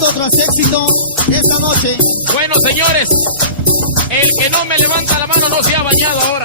éxito tras éxito esta noche. Bueno, señores, el que no me levanta la mano no se ha bañado ahora.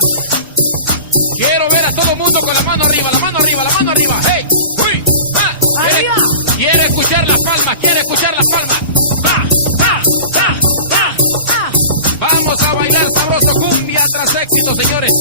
Quiero ver a todo el mundo con la mano arriba, la mano arriba, la mano arriba. ¡Hey! ¡Uy! ¡Ah! ¡Arriba! Quiere escuchar las palmas, quiere escuchar las palmas. ¡Ah! ¡Ah! ¡Ah! ¡Ah! ¡Ah! Vamos a bailar sabroso cumbia tras éxito, señores.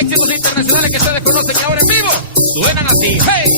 Éxitos internacionales que ustedes conocen y ahora en vivo suenan así. ¡Hey!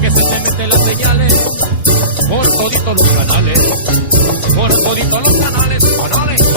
Que se te mete las señales por toditos los canales, por toditos los canales, canales.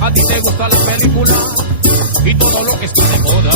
A ti te gusta la película y todo lo que está de moda.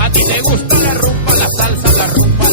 A ti te gusta la rumba, la salsa, la rumba.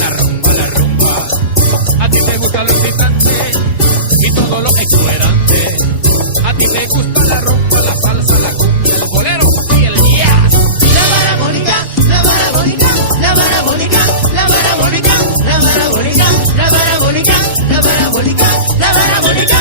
A ti te gusta lo excitante y todo lo exuberante. A ti te gusta la rumba, la salsa, la cumbia, el bolero y el jazz. La parabólica, la parabólica, la parabólica, la parabólica, la parabólica, la parabólica, la parabólica, la parabólica.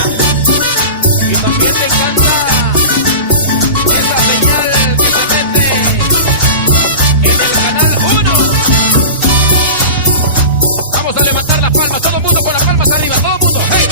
Y también te encanta esa señal que se mete en el canal 1. Vamos a levantar las palmas, todo el mundo con las palmas arriba, todo el mundo. ¡Hey!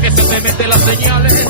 Que se te mete las señales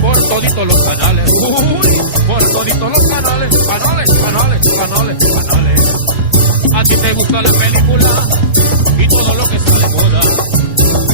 por toditos los canales. Uy, por toditos los canales. A ti te gusta la película y todo lo que está de moda.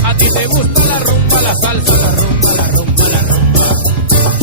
A ti te gusta la rumba, la salsa, la rumba.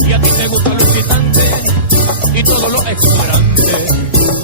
Y a ti te gusta lo excitante y todo lo exuberante.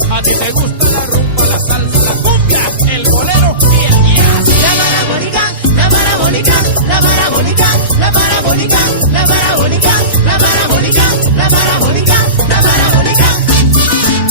A ti te gusta la rumba, la salsa, la cumbia, el bolero y el jazz. La parabólica, la parabólica, la parabólica, la parabólica, la parabólica, la parabólica, la parabólica, la parabólica.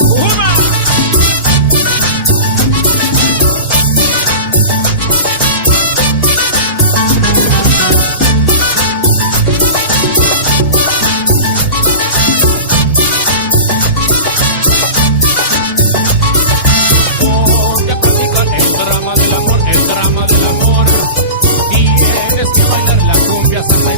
¡Uma!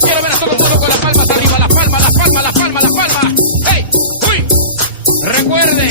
Quiero ver a todo el mundo con las palmas arriba, las palmas. ¡Hey! ¡Uy! Recuerde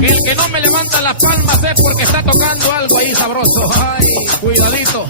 que el que no me levanta las palmas es porque está tocando algo ahí sabroso. ¡Ay! Cuidadito.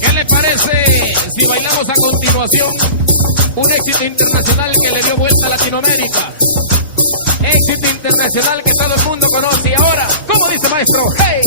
¿Qué le parece si bailamos a continuación un éxito internacional que le dio vuelta a Latinoamérica? Éxito internacional que todo el mundo conoce. Y ahora, ¿cómo dice maestro? ¡Hey!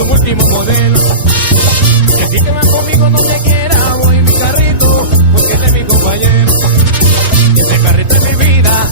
Último modelo, y así que van conmigo donde quiera, voy en mi carrito, porque él es mi compañero, y ese carrito es mi vida,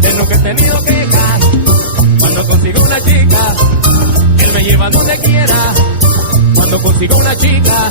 de lo que he tenido quejas, cuando consigo una chica, lleva donde quiera. Cuando consigo una chica,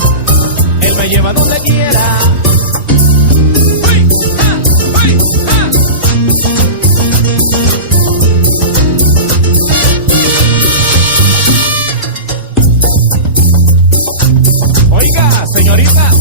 él me lleva donde quiera. ¡Uy! ¡Ah! ¡Uy! ¡Ah! Oiga, señorita,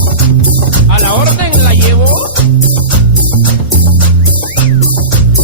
a la orden la llevo.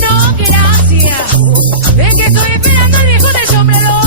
No, gracias. Es que estoy esperando al viejo del sombrero.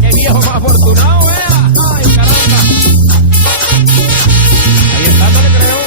¡Qué viejo más afortunado, vea! ¡Ay, caramba! Ahí está, no le creo.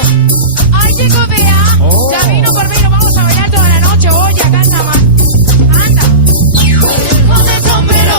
Ay, chico, vea. Oh. Ya vino por mí, lo vamos a bailar toda la noche. Oye, acá nada más. Anda. Viejo del sombrero.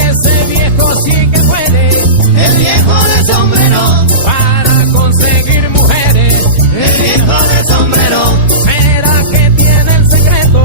Ese viejo sí que puede El viejo del sombrero, para conseguir mujeres. el viejo del sombrero, ¿Será que tiene el secreto?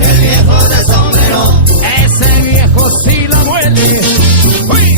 el viejo del sombrero. Ese viejo sí la muele. ¡Uy!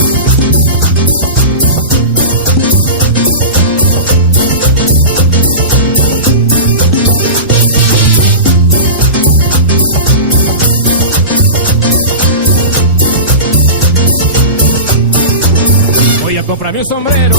Voy a comprarme un sombrero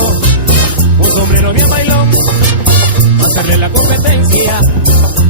bien bailón, hacerle la competencia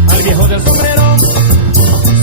al viejo del sombrero.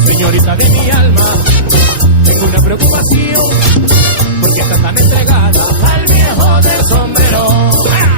Señorita de mi alma, tengo una preocupación, porque está tan entregada al viejo del sombrero.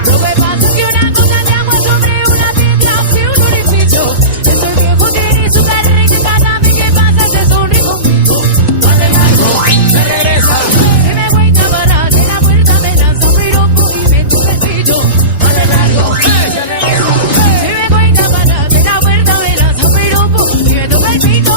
Lo que pasa es que una cosa de agua sobre una piedra hace un orificio. Ese viejo tiene su carrera y cada vez que pasa se sonríe conmigo. Vale largo, se regresa. Se me cuenta para de la puerta, me lanza un piropo y me toca el pillo. Vale largo, se regresa. Se me cuenta para de la puerta, me lanza un piropo y me toca el pito.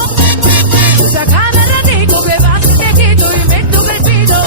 Usa cada ratito que pasa el viejito y me toca el pito.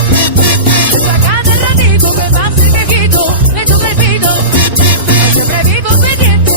Usa cada ratito que pasa el viejito, me toca el pito. Siempre vivo pendiente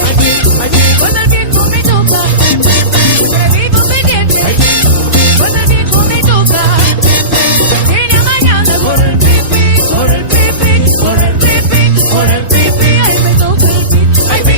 cuando el viejo me toca. Siempre vivo pendiente cuando el viejo me toca. Viene a mañana por el pipi, por el pipi, por el pipi, por el pipi. Ay, me toca el pito. Ay, pi.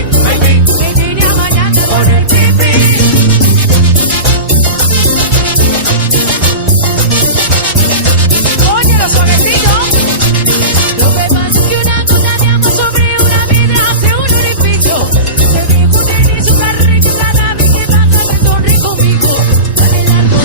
Me viene a mañana por el pipi. Oye, los suavecitos. Lo que pasa es que una gota de agua sobre una piedra hace un orificio. Ese viejo tiene su carrito, cada vez que pasa se sonríe conmigo. Dale largo.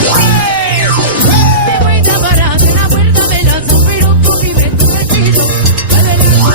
Me cuenta para de la puerta, me lanza un piropo y me toca el pito. Dale largo.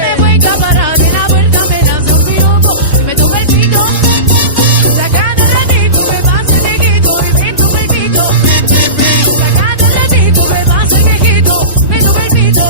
Me cuenta para de la puerta, me lanza un piropo y me toca el pito. Sacando el ratito que pasa el viejito y me toca el pito. Sacando el ratito que pasa el viejito, me toca el pito.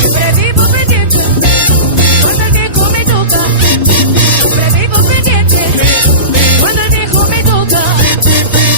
Siempre vivo pendiente cuando el viejo me toca. Siempre vivo pendiente cuando el viejo me toca.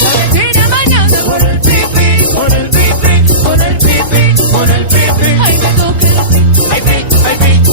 La vecina mañana por el pipi, por el pipi, por el pipi, por el pipi. Ay, me toca el pipi, Ay, pi.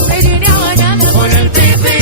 me viene a mañana por el pipi.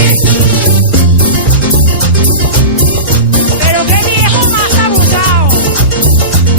Pero qué viejo más abusado.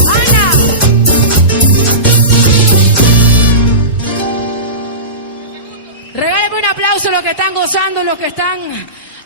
Ana. Regáleme un aplauso a los que están gozando, los que están,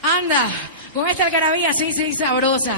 anda, con esta algarabía así, sí, sabrosa.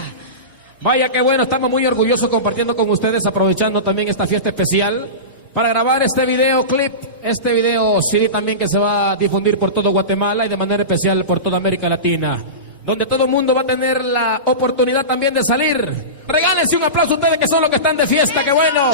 Vaya que bueno, estamos muy orgullosos compartiendo con ustedes, aprovechando también esta fiesta especial para grabar este videoclip, este video CD también que se va a difundir por todo Guatemala y de manera especial por toda América Latina, donde todo el mundo va a tener la oportunidad también de salir. Regálense un aplauso a ustedes que son los que están de fiesta, ¡qué bueno!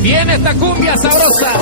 Viene esta cumbia sabrosa.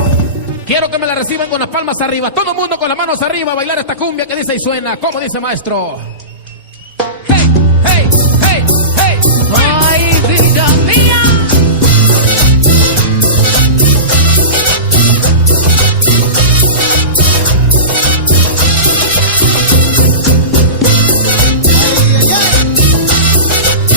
Quiero que me la reciban con las palmas arriba. Todo el mundo con las manos arriba a bailar esta cumbia que dice y suena. ¿Cómo dice, maestro?